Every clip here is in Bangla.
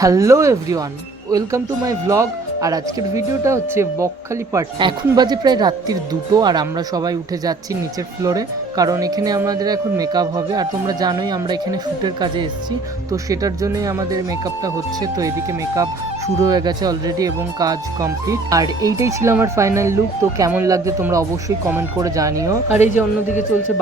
Hello everyone, welcome to my blog. আর আজকের ভিডিওটা হচ্ছে বকখালি পার্ট। এখন বাজে প্রায় রাত্রির 2টো আর আমরা সবাই উঠে যাচ্ছি নিচের ফ্লোরে, কারণ এখানে আমাদের এখন মেকআপ হবে। আর তোমরা জানোই আমরা এখানে শ্যুটের কাজে এসেছি, তো সেটার জন্যই আমাদের মেকআপটা হচ্ছে। তো এদিকে মেকআপ শুরু হয়ে গেছে অলরেডি এবং কাজ কমপ্লিট। আর এইটাই ছিল আমার ফাইনাল লুক। তো কেমন লাগছে তোমরা অবশ্যই কমেন্ট করে জানিও। আর এই যে অন্যদিকে চলছে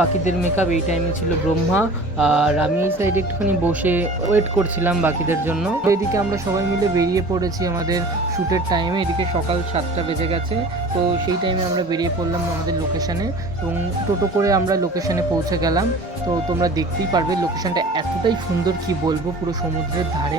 বাকিদের মেকআপ, এই টাইমে ছিল ব্রহ্মা আর আমি এই সাইডে একটুখানি বসে ওয়েট করছিলাম বাকিদের জন্য। তো এদিকে আমরা সবাই মিলে বেরিয়ে পড়েছি আমাদের শ্যুটের টাইমে। এদিকে সকাল 7টা বেজে গেছে, তো সেই টাইমে আমরা বেরিয়ে পড়লাম আমাদের লোকেশানে এবং টোটো করে আমরা লোকেশানে পৌঁছে গেলাম। তো তোমরা দেখতেই পারবে লোকেশানটা এতটাই সুন্দর, কি বলবো, পুরো সমুদ্রের ধারে,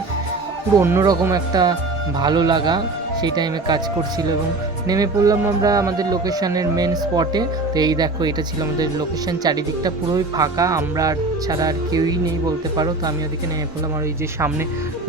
পুরো অন্যরকম একটা ভালো লাগা সেই টাইমে কাজ করছিল। এবং নেমে পড়লাম আমরা আমাদের লোকেশানের মেন স্পটে। তো এই দেখো, এটা ছিল আমাদের লোকেশান, চারিদিকটা পুরোই ফাঁকা, আমরা ছাড়া আর কেউই নেই বলতে পারো। তো আমি ওদিকে নেমে পড়লাম আর ওই যে সামনে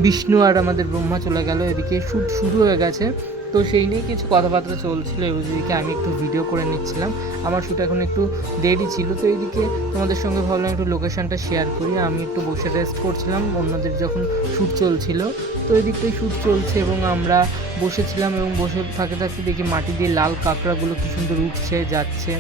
বিষ্ণু আর আমাদের ব্রহ্মা চলে গেল, এদিকে শ্যুট শুরু হয়ে গেছে। তো সেই নিয়ে কিছু কথাবার্তা চলছিল, ওইদিকে আমি একটু ভিডিও করে নিচ্ছিলাম। আমার শ্যুট এখন একটু দেরি ছিল, তো এইদিকে তোমাদের সঙ্গে ভাবলাম একটু লোকেশানটা শেয়ার করি। আমি একটু বসে রেস্ট করছিলাম অন্যদের যখন শ্যুট চলছিল। তো এই দিকটাই শ্যুট চলছে এবং আমরা বসেছিলাম এবং বসে থাকতে থাকতে দেখি মাটি দিয়ে লাল কাঁকড়াগুলো কী সুন্দর উঠছে যাচ্ছে।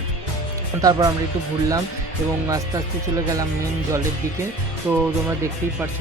তারপর আমরা একটু ঘুরলাম এবং আস্তে আস্তে চলে গেলাম মেন জলের দিকে। তো তোমরা দেখতেই পাচ্ছ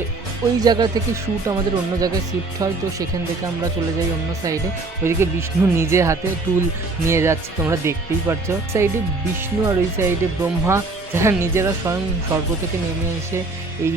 ওই জায়গা থেকে শ্যুট আমাদের অন্য জায়গায় শিফট হয়, তো সেখান থেকে আমরা চলে যাই অন্য সাইডে। ওইদিকে বিষ্ণু নিজে হাতে টুল নিয়ে যাচ্ছে, তোমরা দেখতেই পাচ্ছ। সাইডে বিষ্ণু আর ওই সাইডে ব্রহ্মা, যারা নিজেরা স্বয়ং স্বর্গ থেকে নেমে এসে এই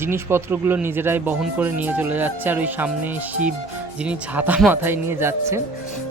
জিনিসপত্রগুলো নিজেরাই বহন করে নিয়ে চলে যাচ্ছে। আর ওই সামনে শিব, যিনি ছাতা মাথায় নিয়ে যাচ্ছেন।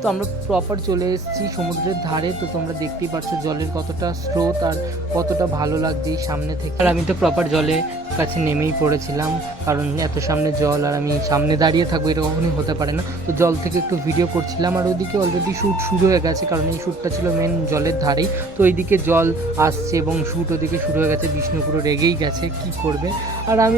তো আমরা প্রপার চলে এসেছি সমুদ্রের ধারে। তো তোমরা দেখতেই পাচ্ছ জলের কতটা স্রোত আর কতটা ভালো লাগছে এই সামনে থেকে। আর আমি তো প্রপার জলের কাছে নেমেই পড়েছিলাম, কারণ এত সামনে জল আর আমি সামনে দাঁড়িয়ে থাকবো এটা কখনোই হতে পারে না। তো জল থেকে একটু ভিডিও করছিলাম আর ওইদিকে অলরেডি শ্যুট শুরু হয়ে গেছে, কারণ এই শ্যুটটা ছিল মেন জলের ধারেই। তো ওইদিকে জল আসছে এবং শ্যুট ওদিকে শুরু হয়ে গেছে। বিষ্ণু পুরো রেগেই গেছে, কি করবে। আর আমি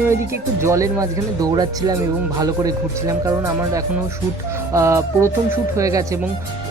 ওইদিকে একটু জলের মাঝখানে দৌড়াচ্ছিলাম এবং ভালো করে ঘুরছিলাম, কারণ আমার এখনও শ্যুট প্রথম শ্যুট হয়ে গেছে এবং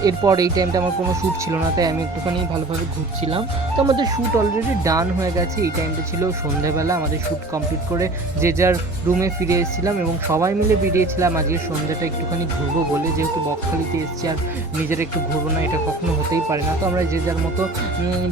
এরপর এই টাইমটা আমার কোনো শ্যুট ছিল না, তাই আমি একটুখানি ভালোভাবে ঘুরছিলাম। তো আমাদের শ্যুট অলরেডি ডান হয়ে গেছে। এই টাইমটা ছিল সন্ধ্যেবেলা, আমাদের শ্যুট কমপ্লিট করে যে যার রুমে ফিরে এসেছিলাম এবং সবাই মিলে বেরিয়েছিলাম আজকে সন্ধ্যাটা একটুখানি ঘুরবো বলে। যেহেতু বকখালিতে এসেছি আর নিজেরা একটু ঘুরবো না, এটা কখনো হতেই পারে না। তো আমরা যে যার মতো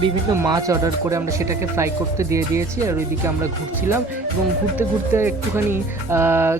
বিভিন্ন মাছ অর্ডার করে আমরা সেটাকে ফ্রাই করতে দিয়ে দিয়েছি। আর ওইদিকে আমরা ঘুরছিলাম এবং ঘুরতে ঘুরতে একটুখানি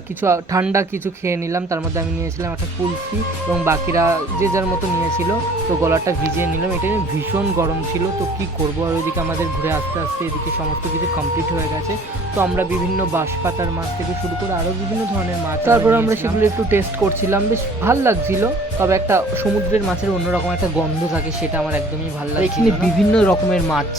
কিছু ঠান্ডা কিছু খেয়ে নিলাম। তার মধ্যে আমি নিয়েছিলাম একটা কুলফি এবং বাকিরা যে যার মতো নিয়েছিল। তো গলাটা ভিজিয়ে নিলাম, এটা ভীষণ গরম ছিল, তো কি করব। আর ওইদিকে আমাদের ঘুরে আসতে আসতে এদিকে সমস্ত কিছু কমপ্লিট হয়ে গেছে। তো আমরা বিভিন্ন বাঁশপাতার মাছ থেকে শুরু করে আরও বিভিন্ন ধরনের মাছ, তারপর আমরা সেগুলো একটু টেস্ট করছিলাম, বেশ ভাল লাগছিল। তবে একটা সমুদ্রের মাছের অন্যরকম একটা গন্ধ থাকে, সেটা আমার একদমই ভালো লাগে। এখানে বিভিন্ন রকমের মাছ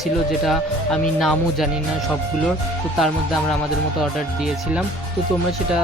ছিল, যেটা আমি নামও জানি না সবগুলোর। তো তার মধ্যে আমরা আমাদের মতো অর্ডার দিয়েছিলাম, তো তোমরা সেটা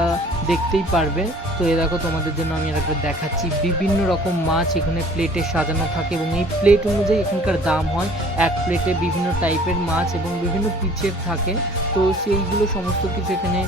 দেখতেই পারবে। তো এ দেখো, তোমাদের জন্য আমি একটা দেখাচ্ছি। বিভিন্ন রকম মাছ এখানে প্লেটে সাজানো থাকে এবং এই প্লেট অনুযায়ী এখানকার দাম হয়। এক প্লেটে বিভিন্ন টাইপের মাছ এবং বিভিন্ন পিচের থাকে, তো সেইগুলো সমস্ত কিছু এখানে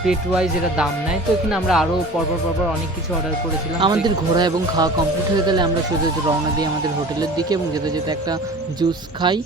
প্লেট ওয়াইজ এরা দাম নেয়। তো এখানে আমরা আরও পরপর অনেক কিছু অর্ডার করেছিলাম। আমাদের ঘোরা এবং খাওয়া কমপ্লিট হয়ে গেলে আমরা সোজা রওনা দিই আমাদের হোটেলের দিকে এবং যেতে যেতে একটা জুস খাই।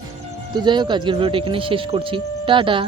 তো যাই হোক, আজকের ভিডিওটা এখানেই শেষ করছি। টাটা।